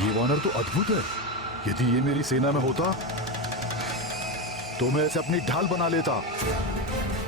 ये वानर तो अद्भुत है। यदि ये मेरी सेना में होता तो मैं इसे अपनी ढाल बना लेता,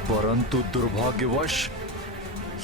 परंतु दुर्भाग्यवश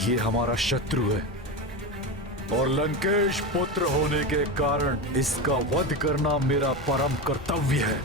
ये हमारा शत्रु है और लंकेश पुत्र होने के कारण इसका वध करना मेरा परम कर्तव्य है।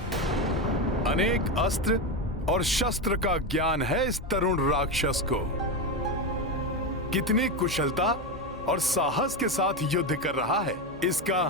अनेक अस्त्र और शस्त्र का ज्ञान है इस तरुण राक्षस को। कितनी कुशलता और साहस के साथ युद्ध कर रहा है। इसका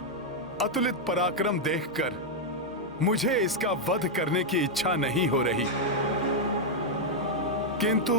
अतुलित पराक्रम देखकर मुझे इसका वध करने की इच्छा नहीं हो रही, किंतु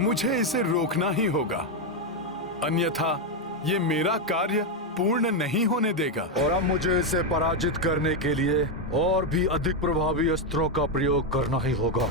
मुझे इसे रोकना ही होगा, अन्यथा ये मेरा कार्य पूर्ण नहीं होने देगा। और अब मुझे इसे पराजित करने के लिए और भी अधिक प्रभावी अस्त्रों का प्रयोग करना ही होगा।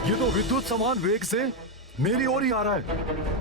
ये तो विद्युत समान वेग से मेरी ओर ही आ रहा है।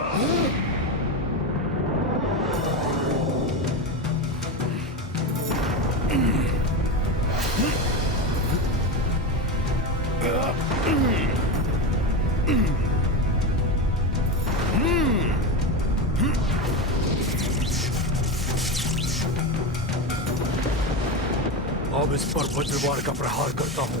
अब इस पर वज्रवार का प्रहार करता हूं।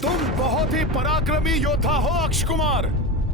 तुम बहुत ही पराक्रमी योद्धा हो अक्ष कुमार,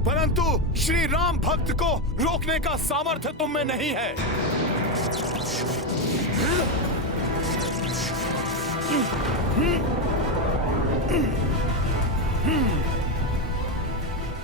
परंतु श्री राम भक्त को रोकने का सामर्थ्य तुम में नहीं है।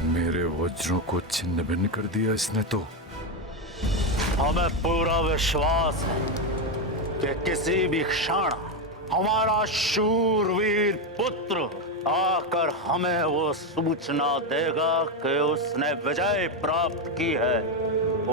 मेरे वज्रों को छिन्न भिन्न कर दिया इसने तो। हमें पूरा विश्वास है कि किसी भी क्षण हमारा शूरवीर पुत्र आकर हमें वो सूचना देगा कि उसने विजय प्राप्त की है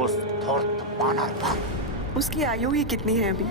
उस धूर्त वानर पर। उसकी आयु ही कितनी है अभी?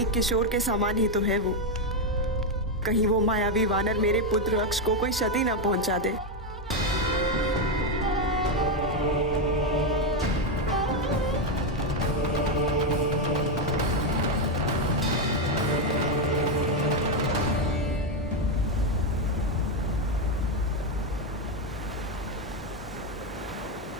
एक किशोर के समान ही तो है वो। कहीं वो मायावी वानर मेरे पुत्र अक्ष को कोई क्षति न पहुंचा दे।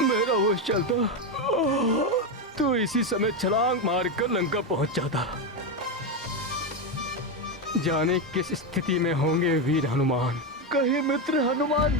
मेरा होश चलता तो इसी समय छलांग मारकर लंका पहुंच जाता। जाने किस स्थिति में होंगे वीर हनुमान। कहीं मित्र हनुमान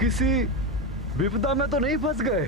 किसी विपदा में तो नहीं फंस गए?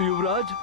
युवराज,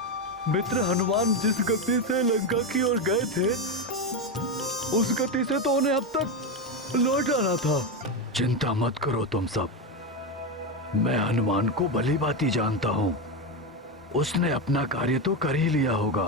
मित्र हनुमान जिस गति से लंका की ओर गए थे उस गति से तो उन्हें अब तक लौट आना था। चिंता मत करो तुम सब, मैं हनुमान को भली भांति जानता हूं। उसने अपना कार्य तो कर ही लिया होगा।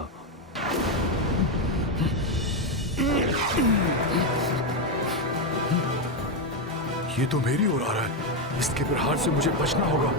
ये तो मेरी ओर आ रहा है, इसके प्रहार से मुझे बचना होगा।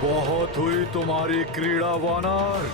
बहुत हुई तुम्हारी क्रीड़ा वानर,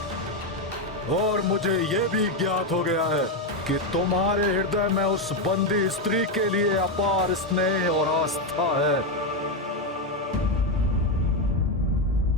और मुझे यह भी ज्ञात हो गया है कि तुम्हारे हृदय में उस बंदी स्त्री के लिए अपार स्नेह और आस्था है,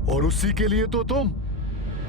और उसी के लिए तो तुम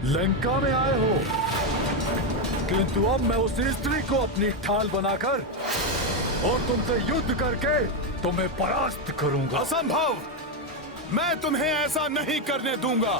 लंका में आए हो। किंतु अब मैं उस स्त्री को अपनी ढाल बनाकर और तुमसे युद्ध करके तुम्हें परास्त करूंगा। असंभव! मैं तुम्हें ऐसा नहीं करने दूंगा।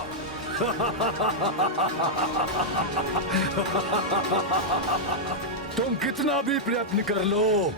तुम कितना भी प्रयत्न कर लो,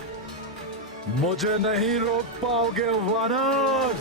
मुझे नहीं रोक पाओगे वानर।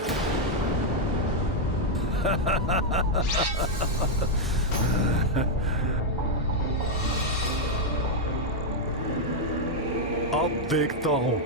अब देखता हूं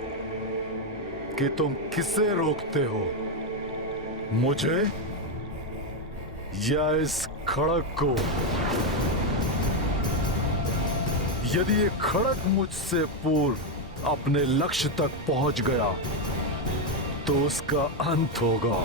कि तुम किसे रोकते हो, मुझे या इस खड़क को। यदि ये खड़क मुझसे पूर्व अपने लक्ष्य तक पहुंच गया तो उसका अंत होगा।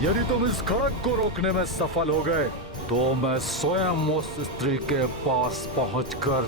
यदि तुम इस खड़क को रोकने में सफल हो गए तो मैं स्वयं उस स्त्री के पास पहुंचकर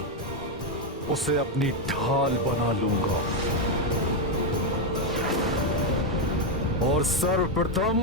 उसे अपनी ढाल बना लूंगा और सर्वप्रथम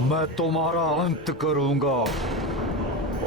मैं तुम्हारा अंत करूंगा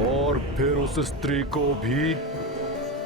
और फिर उस स्त्री को भी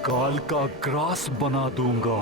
काल का ग्रास बना दूंगा।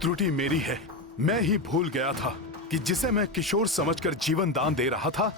त्रुटि मेरी है। मैं ही भूल गया था कि जिसे मैं किशोर समझकर जीवन दान दे रहा था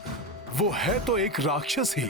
वो है तो एक राक्षस ही।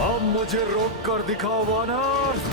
अब मुझे रोक कर दिखाओ वानर।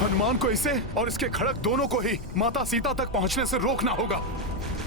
हनुमान को इसे और इसके खड़क दोनों को ही माता सीता तक पहुंचने से रोकना होगा।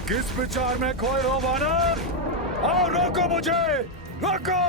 किस विचार में खोए हो वानर? आओ रोको मुझे, रोको।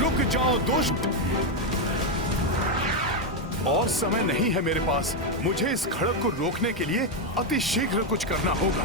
रुक जाओ दुष्ट। और समय नहीं है मेरे पास। मुझे इस खड़क को रोकने के लिए अति शीघ्र कुछ करना होगा।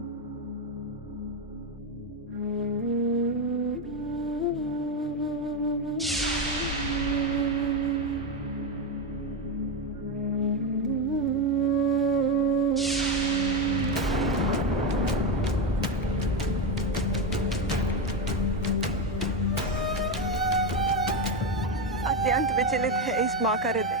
अत्यंत विचलित है इस मां का हृदय।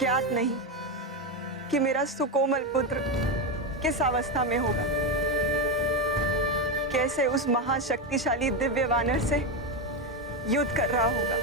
ज्ञात नहीं कि मेरा सुकोमल पुत्र किस अवस्था में होगा, कैसे उस महाशक्तिशाली दिव्य वानर से युद्ध कर रहा होगा।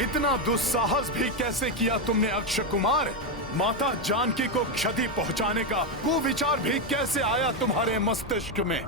इतना दुस्साहस भी कैसे किया तुमने अक्षय कुमार? माता जानकी को क्षति पहुंचाने का कुविचार भी कैसे आया तुम्हारे मस्तिष्क में?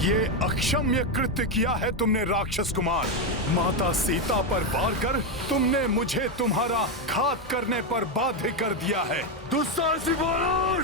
ये अक्षम्य कृत्य किया है तुमने राक्षस कुमार। माता सीता पर वार कर तुमने मुझे तुम्हारा घात करने पर बाध्य कर दिया है। दुस्साहसी वानर,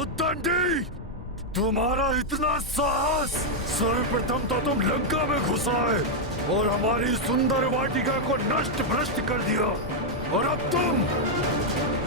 उद्दंडी, तुम्हारा इतना साहस! सर्वप्रथम तो तुम लंका में घुसाए और हमारी सुंदर वाटिका को नष्ट भ्रष्ट कर दिया, और अब तुम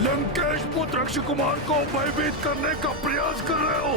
लंकेश पुत्र अक्षय कुमार को भयभीत करने का प्रयास कर रहे हो।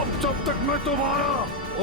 अब जब तक मैं तुम्हारा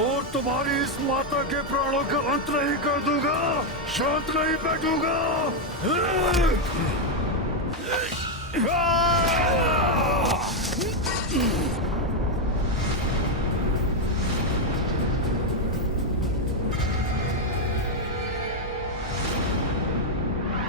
और तुम्हारी इस माता के प्राणों का अंत नहीं कर दूंगा, शांत नहीं बैठूंगा।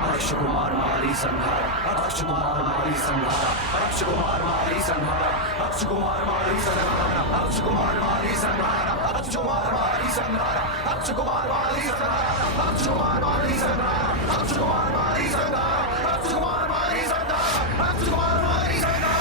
अक्षय कुमार मारी संहार, अक्षय कुमार मारी संहार, अक्षय कुमार मारी संहार, अक्षय कुमार मारी संहार, अक्षय कुमार मारी संहार, अक्षय कुमार मारी संहार, अक्षय कुमार मारी संहार, अक्षय कुमार मारी संहार, अक्षय कुमार मारी संहार, अक्षय कुमार मारी संहार, अक्षय कुमार मारी संहार।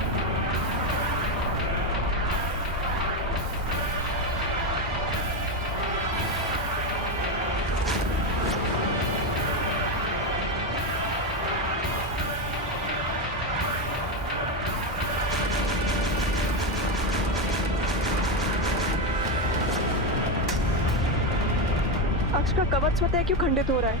अक्ष का कवच स्वतः क्यों खंडित हो रहा है?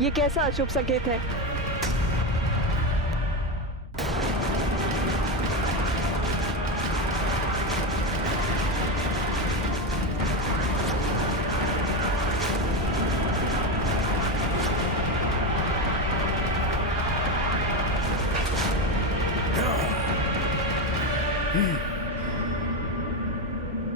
ये कैसा अशुभ संकेत है?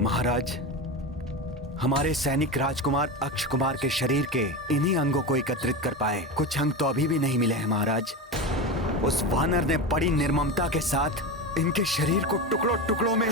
महाराज, हमारे सैनिक राजकुमार अक्षय कुमार के शरीर के इन्हीं अंगों को एकत्रित कर पाए। कुछ अंग तो अभी भी नहीं मिले हैं महाराज। उस वानर ने बड़ी निर्ममता के साथ इनके शरीर को टुकड़ों टुकड़ों में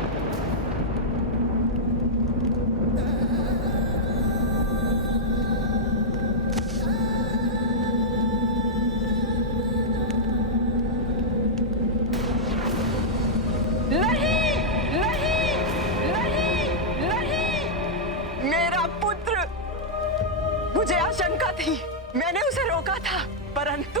मुझे आशंका थी, मैंने उसे रोका था, परंतु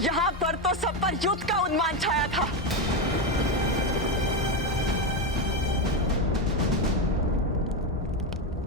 यहाँ पर तो सब पर युद्ध का उन्माद छाया था।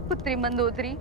पुत्री मंदोदरी,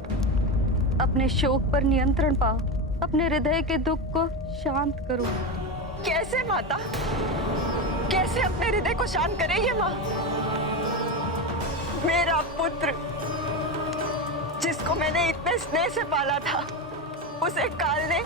अपने शोक पर नियंत्रण पाओ, अपने हृदय के दुख को शांत करो। कैसे माता? कैसे अपने हृदय को शांत करे ये माँ? मेरा पुत्र जिसको मैंने इतने स्नेह से पाला था, उसे काल ने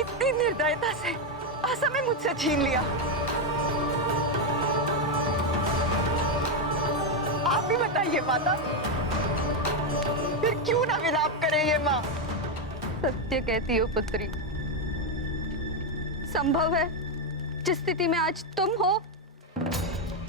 इतनी निर्दयता से असमय मुझसे छीन लिया। आप ही बताइए माता, फिर क्यों ना विलाप करे ये माँ? सत्य कहती हो पुत्री। संभव है जिस स्थिति में आज तुम हो,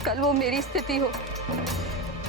कल वो मेरी स्थिति हो।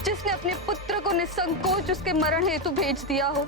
जिसने अपने पुत्र को निसंकोच उसके मरण हेतु भेज दिया हो,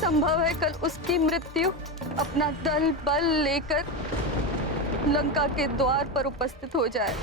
संभव है कल उसकी मृत्यु अपना दल बल लेकर लंका के द्वार पर उपस्थित हो जाए।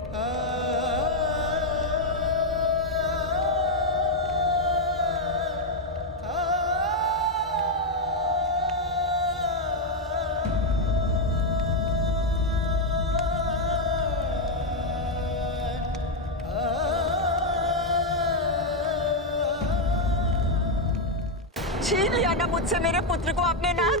छीन लिया ना मुझसे मेरे पुत्र को अपने नाथ,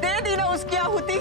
दे दी ना उसकी आहुति,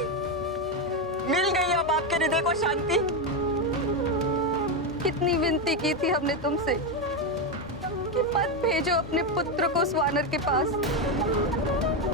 मिल गई अब आपके हृदय को शांति। कितनी विनती की थी हमने तुमसे कि मत भेजो अपने पुत्र को उस वानर के पास,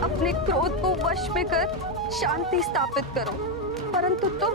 अपने क्रोध को वश में कर शांति स्थापित करो, परंतु तुम,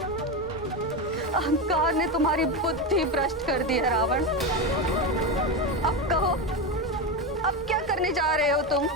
अहंकार ने तुम्हारी बुद्धि भ्रष्ट कर दी है रावण। अब कहो, अब क्या करने जा रहे हो तुम?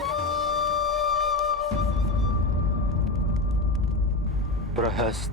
प्रहस्त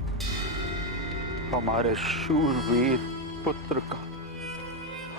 हमारे शूरवीर पुत्र का,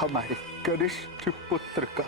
हमारे कनिष्ठ पुत्र का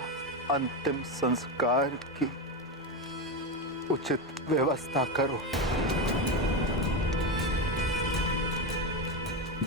अंतिम संस्कार की उचित व्यवस्था करो।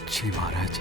जी महाराज।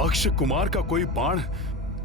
अक्षय कुमार का कोई बाण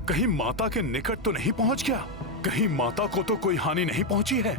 कहीं माता के निकट तो नहीं पहुंच गया? कहीं माता को तो कोई हानि नहीं पहुंची है?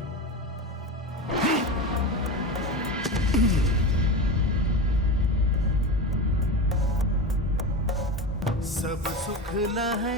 सब सुख है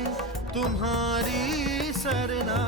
तुम्हारी सरना,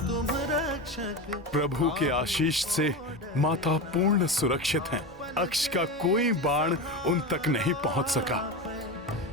तुम रक्षक। प्रभु के आशीष से माता पूर्ण सुरक्षित हैं। अक्ष का कोई बाण उन तक नहीं पहुंच सका।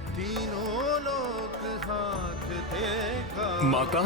तीनों लोक हाथ देखा। माता,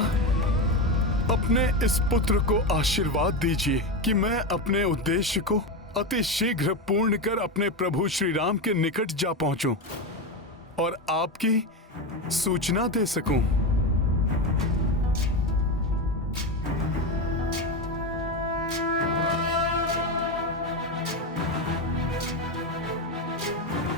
अपने इस पुत्र को आशीर्वाद दीजिए कि मैं अपने उद्देश्य को अति शीघ्र पूर्ण कर अपने प्रभु श्री राम के निकट जा पहुंचूं और आपकी सूचना दे सकूं।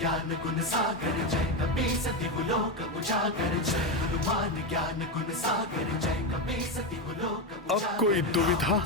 ज्ञान गुण सागर जय कपीस दिवलोक उजागर, जय हनुमान ज्ञान गुण सागर जय कपीस दिवलोक। अब कोई दुविधा,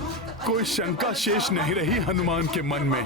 कोई शंका शेष नहीं रही हनुमान के मन में।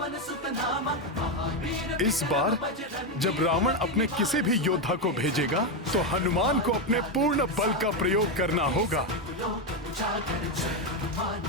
इस बार जब रावण अपने किसी भी योद्धा को भेजेगा तो हनुमान को अपने पूर्ण बल का प्रयोग करना होगा,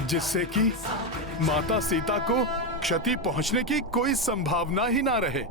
जिससे कि माता सीता को क्षति पहुंचने की कोई संभावना ही ना रहे।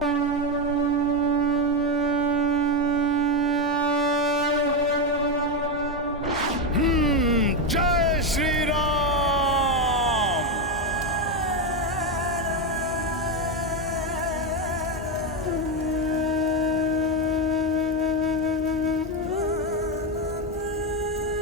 जय श्री राम।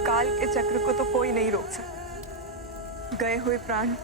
काल के चक्र को तो कोई नहीं रोक सकता। गए हुए प्राण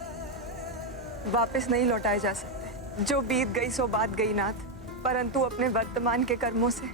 वापस नहीं लौटाए जा सकते। जो बीत गई सो बात गई नाथ, परंतु अपने वर्तमान के कर्मों से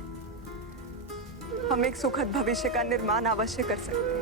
हम एक सुखद भविष्य का निर्माण अवश्य कर सकते हैं।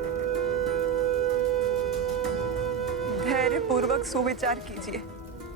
धैर्य पूर्वक सुविचार कीजिए,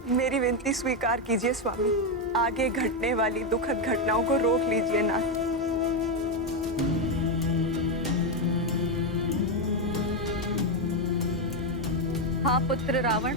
मेरी विनती स्वीकार कीजिए स्वामी। आगे घटने वाली दुखद घटनाओं को रोक लीजिए नाथ। हाँ पुत्र रावण,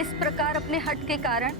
इस प्रकार अपने हट के कारण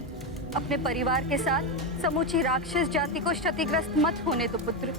अपने परिवार के साथ समूची राक्षस जाति को क्षतिग्रस्त मत होने दो पुत्र।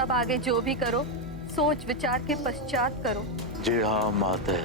अब आगे जो भी करो सोच विचार के पश्चात करो। जी हाँ माते,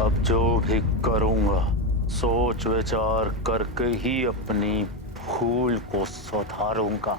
अब जो भी करूंगा सोच विचार करके ही अपनी भूल को सुधारूंगा।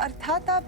अर्थात आप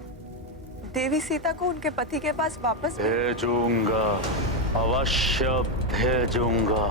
देवी सीता को उनके पति के पास वापस भेजूंगा, अवश्य भेजूंगा,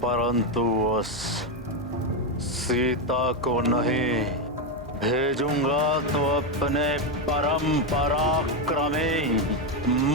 परंतु उस सीता को नहीं भेजूंगा तो अपने परम पराक्रमी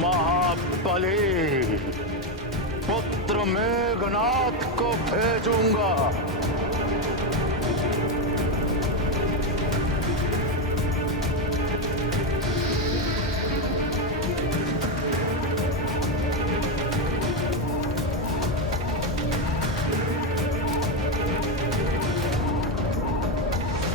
महाबली पुत्र मेघनाथ को भेजूंगा।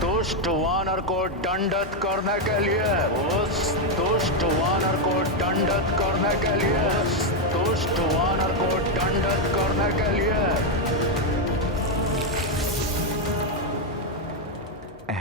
दुष्ट वानर को दंडित करने के लिए, उस दुष्ट वानर को दंडित करने के लिए, उस दुष्ट वानर को दंडित करने के लिए।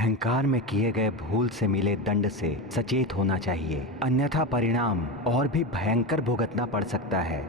अहंकार में किए गए भूल से मिले दंड से सचेत होना चाहिए, अन्यथा परिणाम और भी भयंकर भुगतना पड़ सकता है।